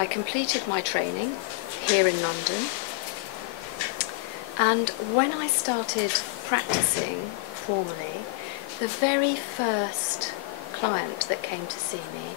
I completed my training here in London, and when I started practicing formally, the very first client that came to see me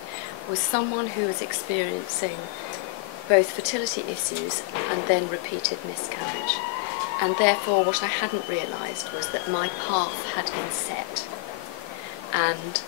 was someone who was experiencing both fertility issues and then repeated miscarriage. And therefore what I hadn't realised was that my path had been set. And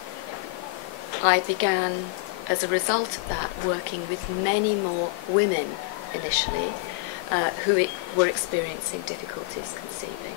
I began, as a result of that, working with many more women initially who were experiencing difficulties conceiving.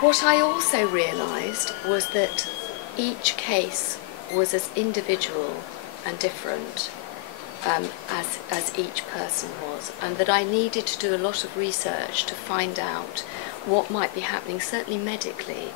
What I also realised was that each case was as individual and different as each person was, and that I needed to do a lot of research to find out what might be happening, certainly medically,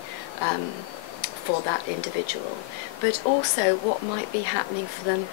for that individual, but also what might be happening for them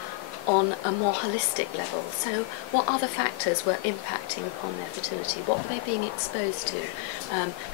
on a more holistic level. So what other factors were impacting upon their fertility? What were they being exposed to?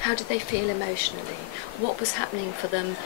How did they feel emotionally? What was happening for them,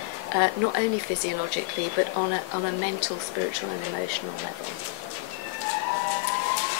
not only physiologically, but on a mental, spiritual and emotional level?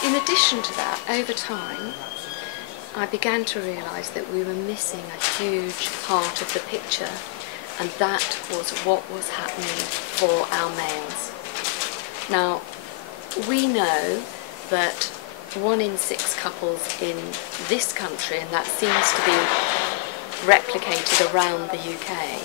In addition to that, over time, I began to realise that we were missing a huge part of the picture, and that was what was happening for our males. Now, we know that 1 in 6 couples in this country, and that seems to be replicated around the UK,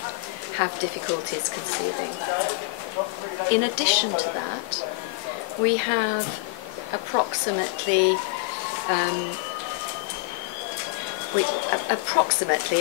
have difficulties conceiving. In addition to that, we have approximately,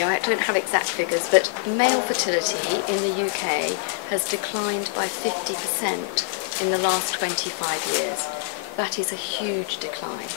I don't have exact figures, but male fertility in the UK has declined by 50% in the last 25 years. That is a huge decline,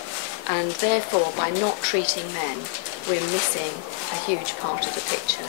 and therefore by not treating men we're missing a huge part of the picture.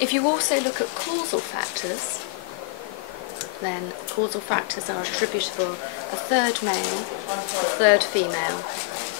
If you also look at causal factors, then causal factors are attributable a third male, a third female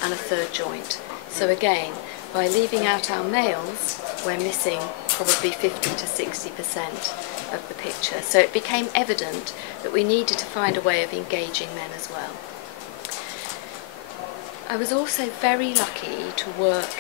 and a third joint. So again, by leaving out our males, we're missing probably 50 to 60% of the picture. So it became evident that we needed to find a way of engaging men as well. I was also very lucky to work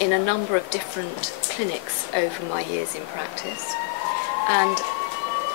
in a number of different clinics over my years in practice, and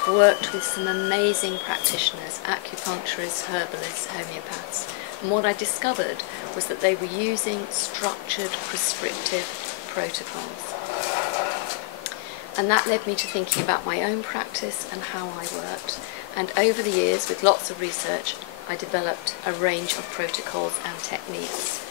worked with some amazing practitioners, acupuncturists, herbalists, homeopaths. And what I discovered was that they were using structured prescriptive protocols. And that led me to thinking about my own practice and how I worked. And over the years, with lots of research, I developed a range of protocols and techniques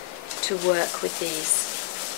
to work with these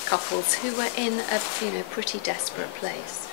couples who were in a pretty desperate place.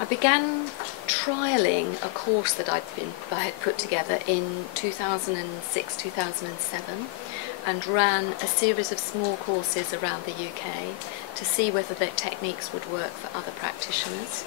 I began trialling a course that I had put together in 2006-2007 and ran a series of small courses around the UK to see whether their techniques would work for other practitioners,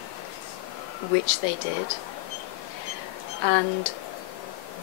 which they did. And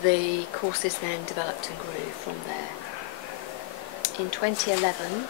the courses then developed and grew from there. In 2011,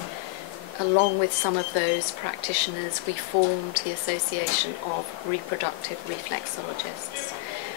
along with some of those practitioners, we formed the Association of Reproductive Reflexologists.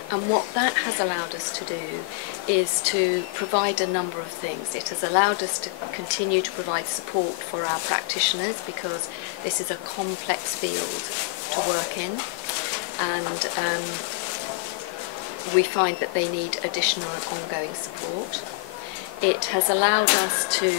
And what that has allowed us to do is to provide a number of things. It has allowed us to continue to provide support for our practitioners, because this is a complex field to work in, and we find that they need additional and ongoing support. It has allowed us to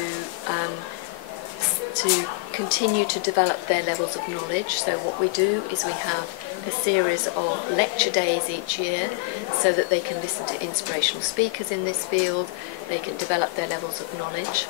continue to develop their levels of knowledge. So what we do is we have a series of lecture days each year so that they can listen to inspirational speakers in this field, they can develop their levels of knowledge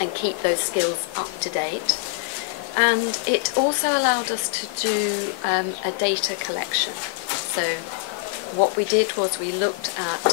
and keep those skills up to date. And it also allowed us to do a data collection. So what we did was we looked at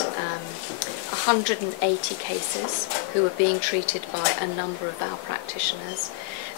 180 cases who were being treated by a number of our practitioners,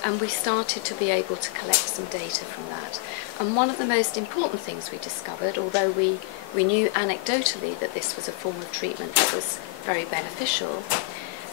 and we started to be able to collect some data from that. And one of the most important things we discovered, although we knew anecdotally that this was a form of treatment that was very beneficial,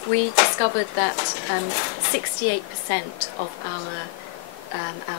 we discovered that 68% of our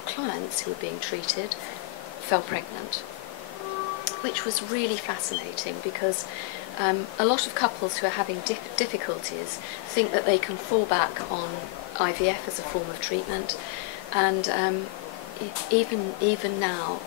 clients who were being treated fell pregnant. which was really fascinating, because a lot of couples who are having difficulties think that they can fall back on IVF as a form of treatment, and even now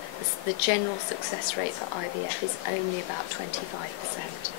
the general success rate for IVF is only about 25%.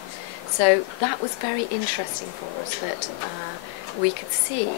So that was very interesting for us, that we could see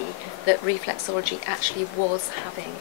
that reflexology actually was having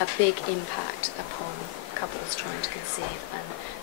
a big impact upon couples trying to conceive,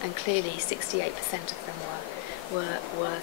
and clearly 68% of them were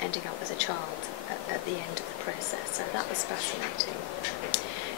ending up with a child at the end of the process. So that was fascinating.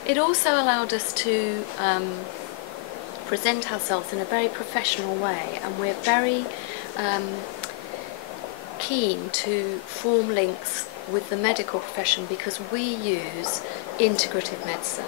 It also allowed us to present ourselves in a very professional way, and we're very keen to form links with the medical profession, because we use integrative medicine,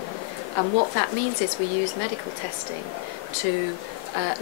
and what that means is we use medical testing to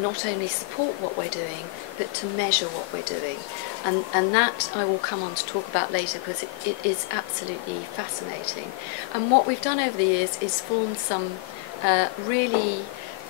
not only support what we're doing, but to measure what we're doing, and that I will come on to talk about later, because it is absolutely fascinating. And what we've done over the years is formed some really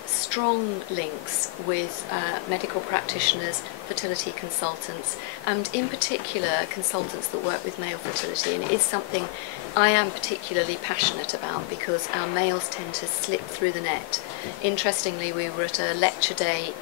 strong links with medical practitioners, fertility consultants, and in particular consultants that work with male fertility. And it is something I am particularly passionate about, because our males tend to slip through the net. Interestingly, we were at a lecture day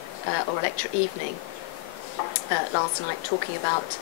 or a lecture evening last night talking about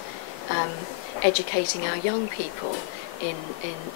educating our young people in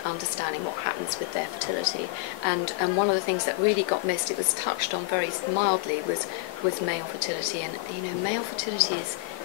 understanding what happens with their fertility, and one of the things that really got missed, it was touched on very mildly, was male fertility. And you know, male fertility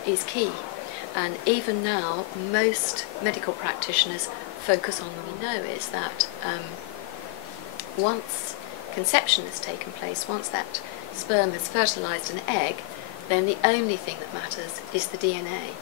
is key, and even now most medical practitioners focus on what we know is that once conception has taken place, once that sperm has fertilized an egg, then the only thing that matters is the DNA.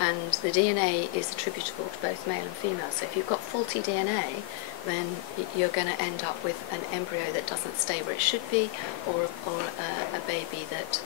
And the DNA is attributable to both male and female. So if you've got faulty DNA, then you're going to end up with an embryo that doesn't stay where it should be, or a baby that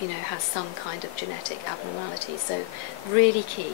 you know, has some kind of genetic abnormality. So really key,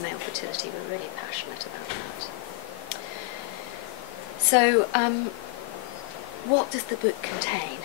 male fertility. We're really passionate about that. So what does the book contain?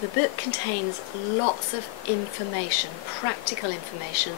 The book contains lots of information, practical information,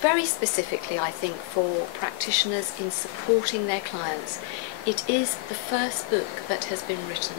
very specifically, I think, for practitioners in supporting their clients. It is the first book that has been written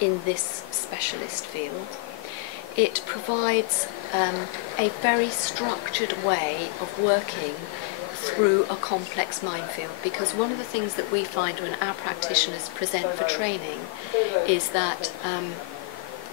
in this specialist field. It provides a very structured way of working through a complex minefield, because one of the things that we find when our practitioners present for training is that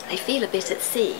they feel a bit at sea.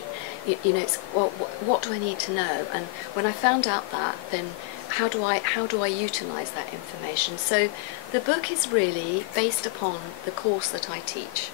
You know, it's, well, what do I need to know? And when I found out that, then how do I utilise that information? So the book is really based upon the course that I teach,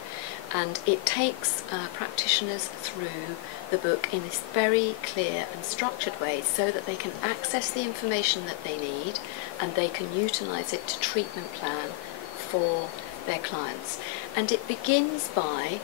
and it takes practitioners through the book in this very clear and structured way, so that they can access the information that they need and they can utilise it to treatment plan for their clients. And it begins by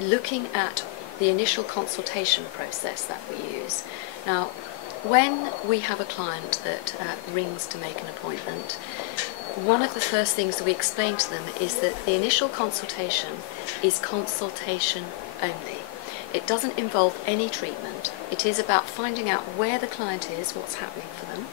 looking at the initial consultation process that we use. Now, when we have a client that rings to make an appointment, one of the first things that we explain to them is that the initial consultation is consultation only. It doesn't involve any treatment. It is about finding out where the client is, what's happening for them,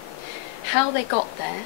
how they got there,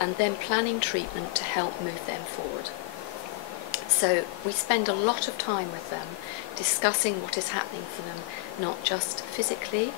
and then planning treatment to help move them forward. So we spend a lot of time with them discussing what is happening for them, not just physically,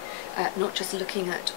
not just looking at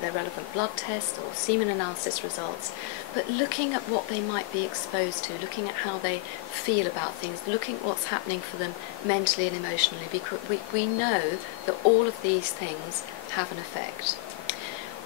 their relevant blood test or semen analysis results, but looking at what they might be exposed to, looking at how they feel about things, looking at what's happening for them mentally and emotionally, because we know that all of these things have an effect.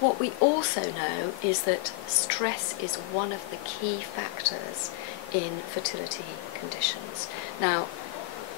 What we also know is that stress is one of the key factors in fertility conditions. Now,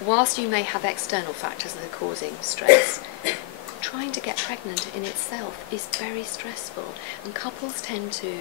whilst you may have external factors that are causing stress, trying to get pregnant in itself is very stressful, and couples tend to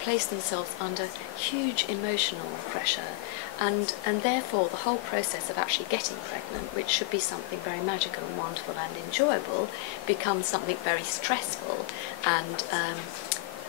place themselves under huge emotional pressure, and therefore the whole process of actually getting pregnant, which should be something very magical and wonderful and enjoyable, becomes something very stressful, and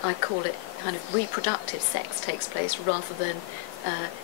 I call it kind of reproductive sex takes place rather than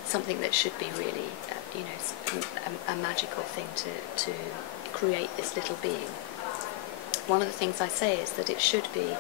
something that should be really you know, a magical thing to create this little being. one of the things I say is that it should be,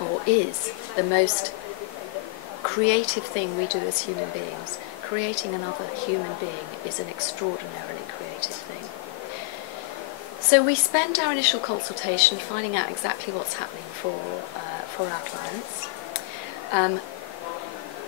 or is, the most creative thing we do as human beings. Creating another human being is an extraordinarily creative thing. So we spend our initial consultation finding out exactly what's happening for our clients.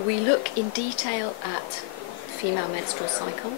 We look in detail at female menstrual cycle,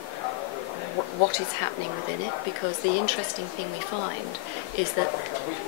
what is happening within it, because the interesting thing we find is that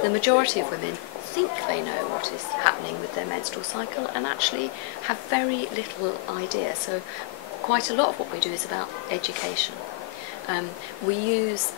the majority of women think they know what is happening with their menstrual cycle and actually have very little idea. So quite a lot of what we do is about education. We use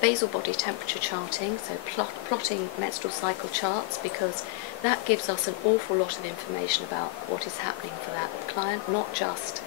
basal body temperature charting, so plotting menstrual cycle charts, because that gives us an awful lot of information about what is happening for that client, not just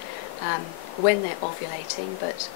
when they're ovulating, but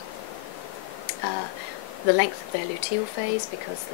the length of their luteal phase, because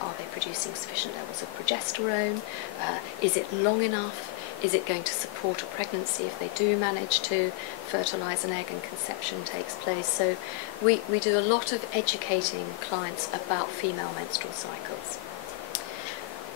are they producing sufficient levels of progesterone? Is it long enough? Is it going to support a pregnancy if they do manage to fertilise an egg and conception takes place? So we do a lot of educating clients about female menstrual cycles.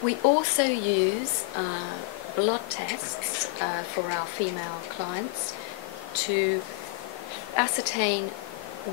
We also use blood tests for our female clients to ascertain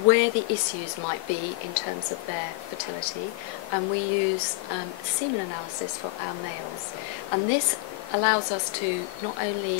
where the issues might be in terms of their fertility, and we use semen analysis for our males. And this allows us to not only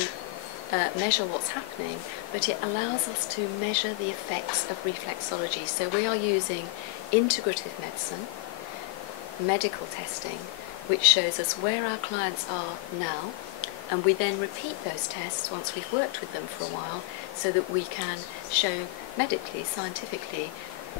measure what's happening, but it allows us to measure the effects of reflexology. So we are using integrative medicine, medical testing, which shows us where our clients are now, and we then repeat those tests once we've worked with them for a while, so that we can show medically, scientifically,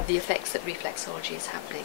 the effects that reflexology is happening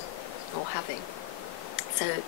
or having. So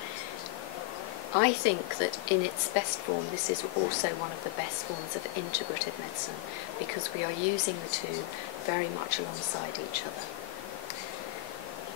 I think that in its best form, this is also one of the best forms of integrative medicine, because we are using the two very much alongside each other.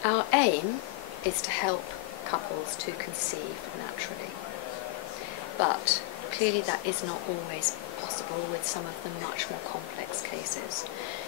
Our aim is to help couples to conceive naturally, but clearly that is not always possible with some of the much more complex cases.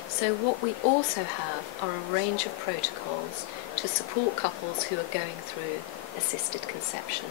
So what we also have are a range of protocols to support couples who are going through assisted conception.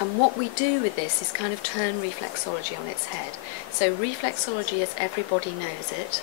And what we do with this is kind of turn reflexology on its head. So reflexology, as everybody knows it,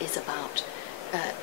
is about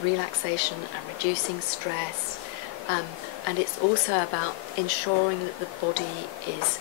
relaxation and reducing stress, and it's also about ensuring that the body is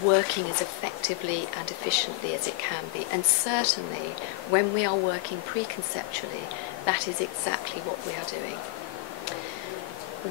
working as effectively and efficiently as it can be. And certainly when we are working preconceptually, that is exactly what we are doing.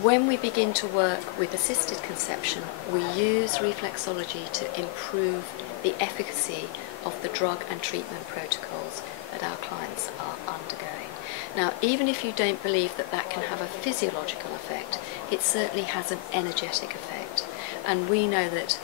When we begin to work with assisted conception, we use reflexology to improve the efficacy of the drug and treatment protocols that our clients are undergoing. Now, even if you don't believe that that can have a physiological effect, it certainly has an energetic effect. And we know that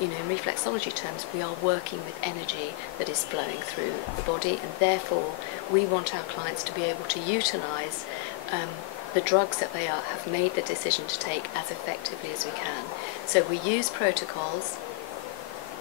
in reflexology terms, we are working with energy that is flowing through the body, and therefore we want our clients to be able to utilise the drugs that they have made the decision to take as effectively as we can. So we use protocols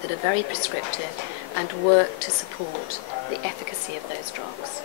that are very prescriptive and work to support the efficacy of those drugs.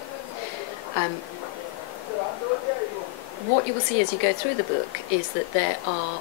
What you will see as you go through the book is that there are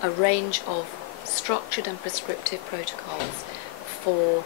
a range of structured and prescriptive protocols for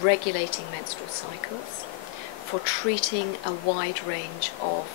regulating menstrual cycles, for treating a wide range of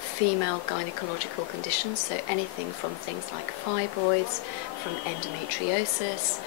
female gynecological conditions, so anything from things like fibroids, from endometriosis,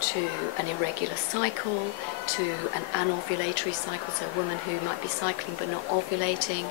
to an irregular cycle, to an anovulatory cycle, so a woman who might be cycling but not ovulating,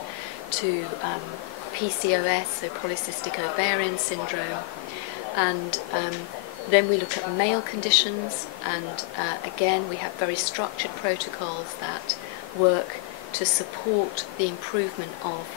to PCOS, so polycystic ovarian syndrome. And then we look at male conditions, and again we have very structured protocols that work to support the improvement of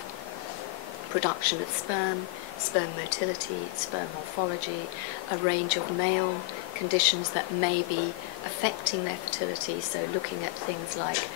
production of sperm, sperm motility, sperm morphology, a range of male conditions that may be affecting their fertility, so looking at things like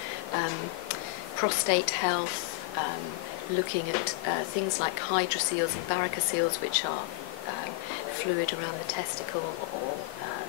prostate health, looking at things like hydroceles and varicoceles, which are fluid around the testicle or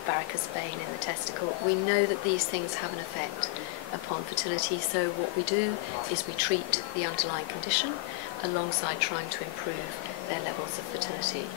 varicose vein in the testicle. We know that these things have an effect upon fertility, so what we do is we treat the underlying condition alongside trying to improve their levels of fertility.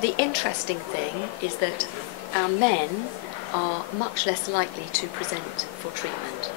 The interesting thing is that our men are much less likely to present for treatment.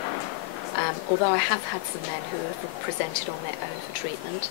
Although I have had some men who have presented on their own for treatment.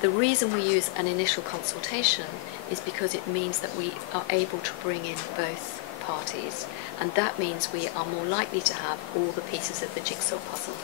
The reason we use an initial consultation is because it means that we are able to bring in both parties, and that means we are more likely to have all the pieces of the jigsaw puzzle.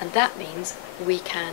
And that means we can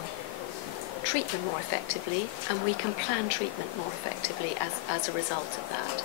treat them more effectively, and we can plan treatment more effectively as a result of that.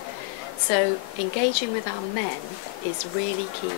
So engaging with our men is really key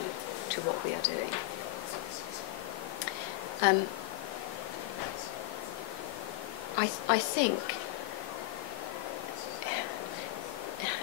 to what we are doing.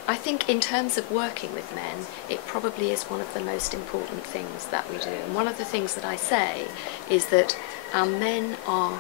I think in terms of working with men, it probably is one of the most important things that we do. And one of the things that I say is that our men are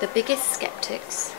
the biggest skeptics,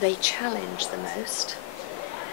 they challenge the most,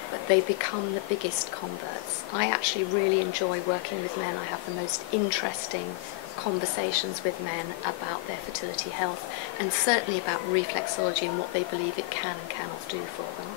but they become the biggest converts. I actually really enjoy working with men. I have the most interesting conversations with men about their fertility health, and certainly about reflexology and what they believe it can and cannot do for them.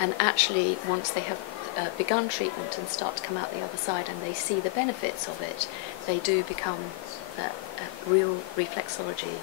And actually, once they have begun treatment and start to come out the other side and they see the benefits of it, they do become a real reflexology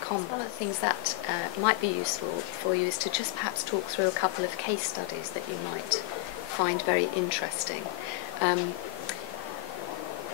convert. One of the things that might be useful for you is to just perhaps talk through a couple of case studies that you might find very interesting.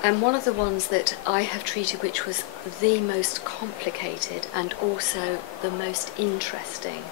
And one of the ones that I have treated, which was the most complicated and also the most interesting,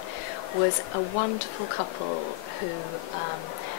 was a wonderful couple who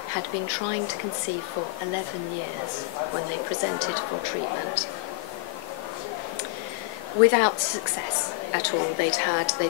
had been trying to conceive for 11 years when they presented for treatment, without success at all. They'd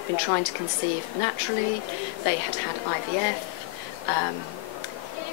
been trying to conceive naturally, they had had IVF,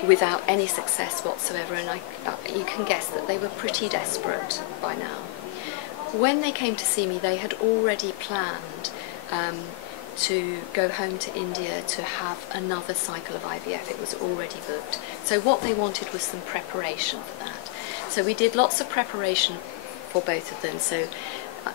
without any success whatsoever, and you can guess that they were pretty desperate by now. When they came to see me, they had already planned to go home to India to have another cycle of IVF. It was already booked. So what they wanted was some preparation for that. So we did lots of preparation for both of them. So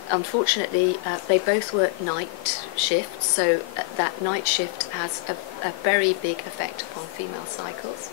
unfortunately, they both work night shifts, so that night shift has a very big effect upon female cycles.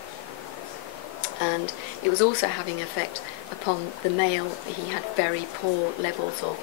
And it was also having an effect upon the male. He had very poor levels of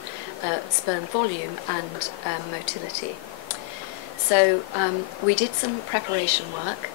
sperm volume and motility. So we did some preparation work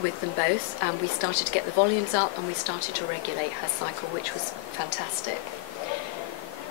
with them both, and we started to get the volumes up and we started to regulate her cycle, which was fantastic.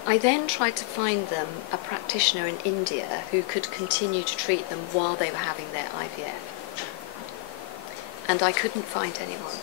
I then tried to find them a practitioner in India who could continue to treat them while they were having their IVF. And I couldn't find anyone.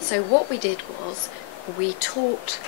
So what we did was we taught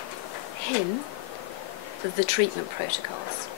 him the treatment protocols.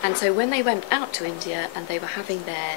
And so when they went out to India and they were having their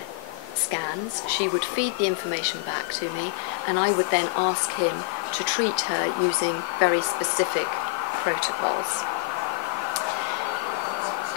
scans, she would feed the information back to me, and I would then ask him to treat her using very specific protocols.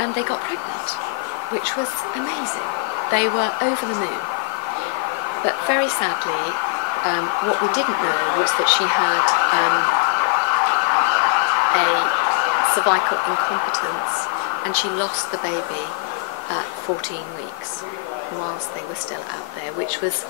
And they got pregnant, which was amazing. They were over the moon. But very sadly, what we didn't know was that she had a cervical incompetence, and she lost the baby at 14 weeks whilst they were still out there, which was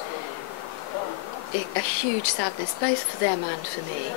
a huge sadness, both for them and for me.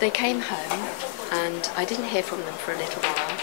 They came home, and I didn't hear from them for a little while,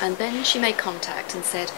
and then she made contact and said,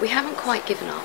we haven't quite given up.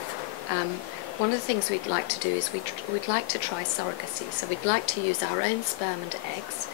One of the things we'd like to do is we'd like to try surrogacy, so we'd like to use our own sperm and eggs,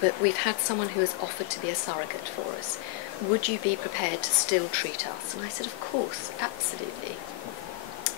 but we've had someone who has offered to be a surrogate for us. Would you be prepared to still treat us? And I said, of course, absolutely.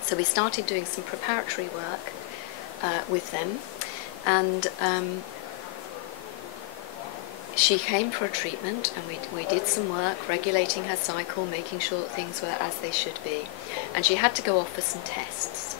So we started doing some preparatory work with them, and she came for a treatment, and we did some work regulating her cycle, making sure that things were as they should be, and she had to go off for some tests.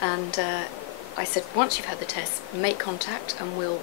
And I said, once you've had the tests, make contact and we'll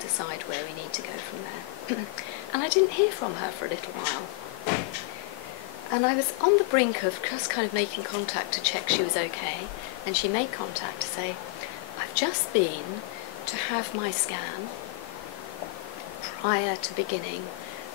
decide where we need to go from there. And I didn't hear from her for a little while. And I was on the brink of just kind of making contact to check she was okay, and she made contact to say, I've just been to have my scan prior to beginning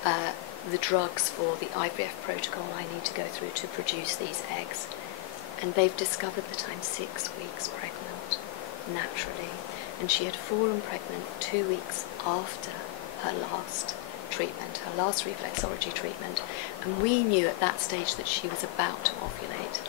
the drugs for the IVF protocol I need to go through to produce these eggs. And they've discovered that I'm 6 weeks pregnant, naturally. And she had fallen pregnant 2 weeks after her last treatment, her last reflexology treatment. And we knew at that stage that she was about to ovulate.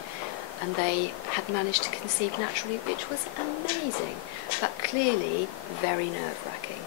And they had managed to conceive naturally, which was amazing, but clearly very nerve-wracking.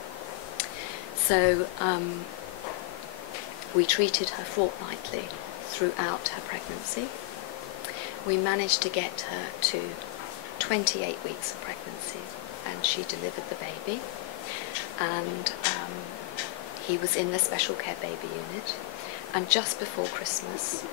So we treated her fortnightly throughout her pregnancy. We managed to get her to 28 weeks of pregnancy, and she delivered the baby. And he was in the special care baby unit. And just before Christmas,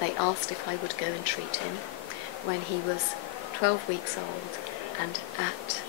they asked if I would go and treat him when he was 12 weeks old and at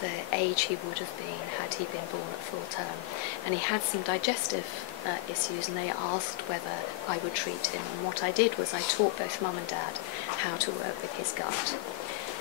the age he would have been had he been born at full term. And he had some digestive issues, and they asked whether I would treat him. And what I did was I taught both mum and dad how to work with his gut.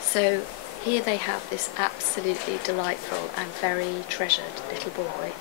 So here they have this absolutely delightful and very treasured little boy,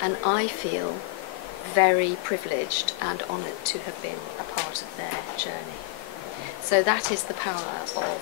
and I feel very privileged and honoured to have been a part of their journey. So that is the power of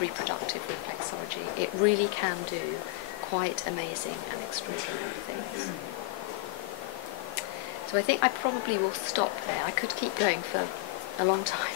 reproductive reflexology. It really can do quite amazing and extraordinary things. So I think I probably will stop there. I could keep going for a long time,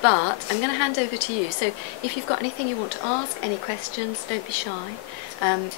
but I'm going to hand over to you. So if you've got anything you want to ask, any questions, don't be shy.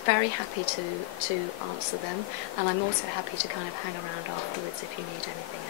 Very happy to answer them, and I'm also happy to kind of hang around afterwards if you need anything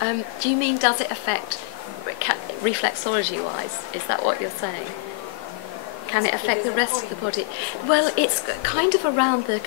else. Do you mean, does it affect reflexology wise? Is that what you're saying? Can it affect the rest of the body? Well, it's kind of around the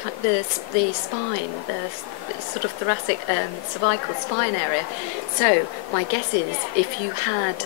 spine, the sort of thoracic, cervical spine area. So my guess is if you had,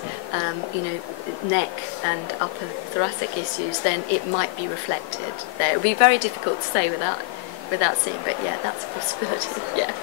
you know, neck and upper thoracic issues, then it might be reflected there. It would be very difficult to say without seeing, but yeah, that's a possibility. Yeah.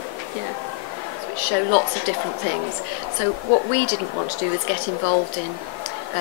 So it show lots of different things. So what we didn't want to do is get involved in.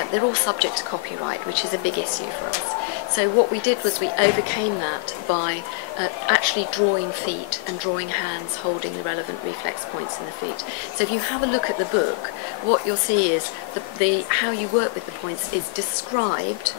They're all subject to copyright, which is a big issue for us. So what we did was we overcame that by actually drawing feet and drawing hands holding the relevant reflex points in the feet. So if you have a look at the book, what you'll see is how you work with the points is described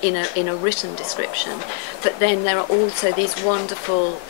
in a written description, but then there are also these wonderful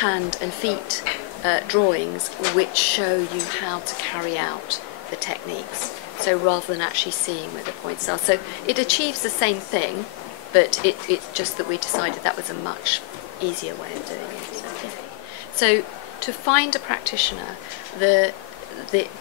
hand and feet drawings which show you how to carry out the techniques. So rather than actually seeing where the points are. So it achieves the same thing, but it's just that we decided that was a much easier way of doing it. So to find a practitioner, the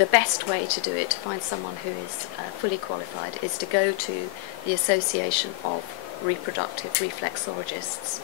best way to do it, to find someone who is fully qualified, is to go to the Association of Reproductive Reflexologists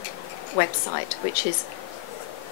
website, which is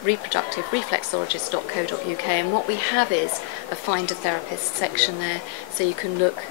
reproductivereflexologists.co.uk, and what we have is a find a therapist section there, so you can look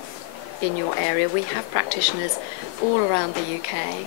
in your area. We have practitioners all around the UK,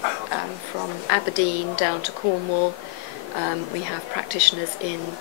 from Aberdeen down to Cornwall. We have practitioners in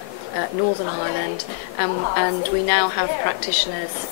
Northern Ireland, and we now have practitioners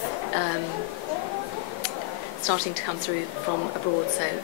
starting to come through from abroad, so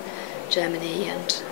Germany and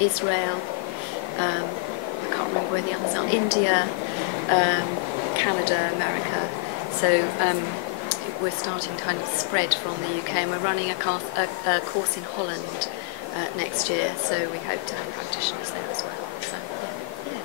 Israel, I can't remember where the others are, India, Canada, America. So we're starting to kind of spread from the UK, and we're running a course in Holland next year, so we hope to have practitioners there as well. So, yeah.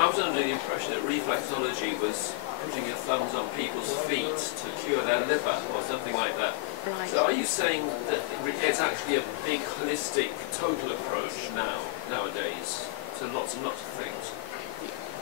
I was under the impression that reflexology was putting your thumbs on people's feet to cure their liver or something like that. Right. So are you saying that it's actually a big holistic total approach nowadays to lots and lots of things?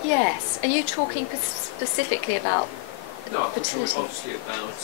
Yes. Are you talking specifically about fertility? No, obviously about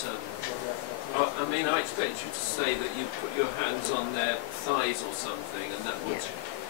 I mean, I expect you to say that you put your hands on their thighs or something, and that would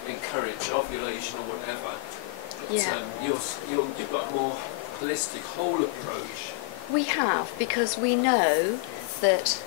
encourage ovulation or whatever. But you've got a more holistic, whole approach. We have, because we know that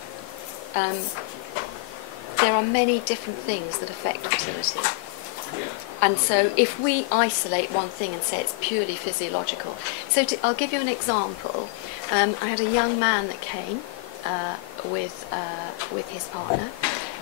there are many different things that affect fertility. Yeah. And so if we isolate one thing and say it's purely physiological, so I'll give you an example. I had a young man that came with his partner,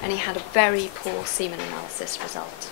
and he had a very poor semen analysis result.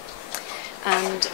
And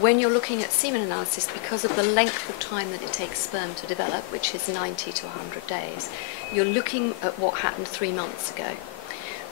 when you're looking at semen analysis, because of the length of time that it takes sperm to develop, which is 90 to 100 days, you're looking at what happened 3 months ago.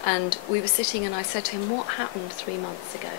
And we were sitting and I said to him, what happened 3 months ago?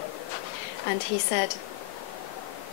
And he said,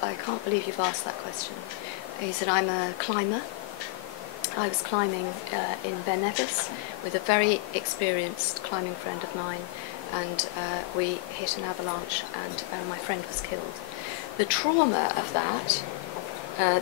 I can't believe you've asked that question. He said, I'm a climber. I was climbing in Ben Nevis with a very experienced climbing friend of mine, and we hit an avalanche and my friend was killed. The trauma of that,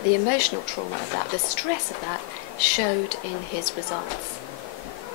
the emotional trauma of that, the stress of that showed in his results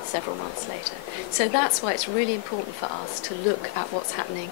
several months later. So that's why it's really important for us to look at what's happening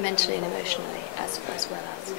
mentally and emotionally as well as.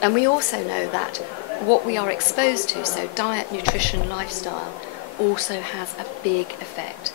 And we also know that what we are exposed to, so diet, nutrition, lifestyle, also has a big effect.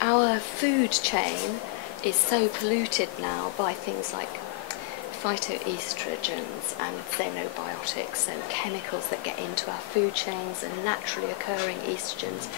Our food chain is so polluted now by things like phytoestrogens and xenobiotics, so chemicals that get into our food chains and naturally occurring estrogens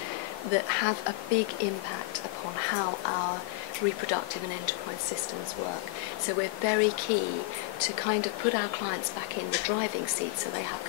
that have a big impact upon how our reproductive and endocrine systems work. So we're very key to kind of put our clients back in the driving seat so they have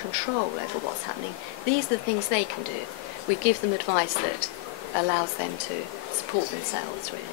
control over what's happening. These are the things they can do. We give them advice that allows them to support themselves, really.